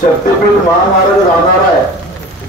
शक्तीपीठ महामार्ग जाणार आहे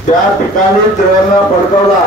त्या ठिकाणी त्रिवर्णा फडकवला।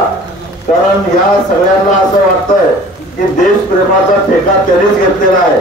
कारण या सगळ्यांना असं वाटतंय की देशप्रेमाचा ठेका त्यांनीच घेतलेला आहे।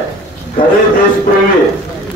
खरे देशप्रेमी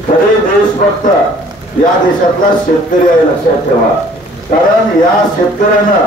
खरे देशभक्त या देशातला शेतकरी आहे, लक्षात ठेवा। कारण या शेतकऱ्यांना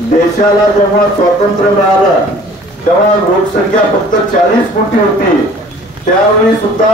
देशाला जेव्हा स्वातंत्र्य मिळालं तेव्हा लोकसंख्या फक्त 40 कोटी होती। त्यावेळी सुद्धा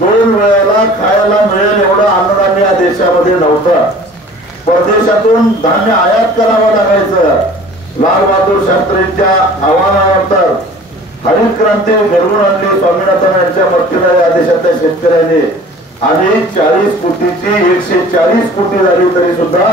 2 वेळेला खायला मिळेल एवढं अन्नधान्य या देशामध्ये नव्हतं। परदेशातून धान्य आयात करावं लागायचं। लाल बहादूर शास्त्रींच्या आव्हानानंतर हरित क्रांती घडवून आणली स्वामीनाथन यांच्या मदतीने या देशातल्या शेतकऱ्यांनी। आणि 40 कोटीची 140 कोटी झाली तरी सुद्धा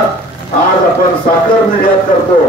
आज आपण साखर निर्यात करतो,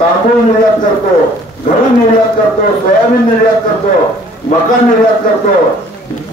तांदूळ निर्यात करतो, गहू निर्यात करतो, सोयाबीन निर्यात करतो, मका निर्यात करतो,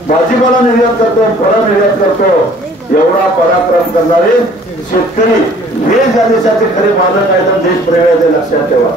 भाजीपाला निर्यात करतो, फळं निर्यात करतो। एवढा पराक्रम करणारे शेतकरी हे या देशाचे खरे मालक आहेत, देशप्रेमी आहेत, लक्षात ठेवा।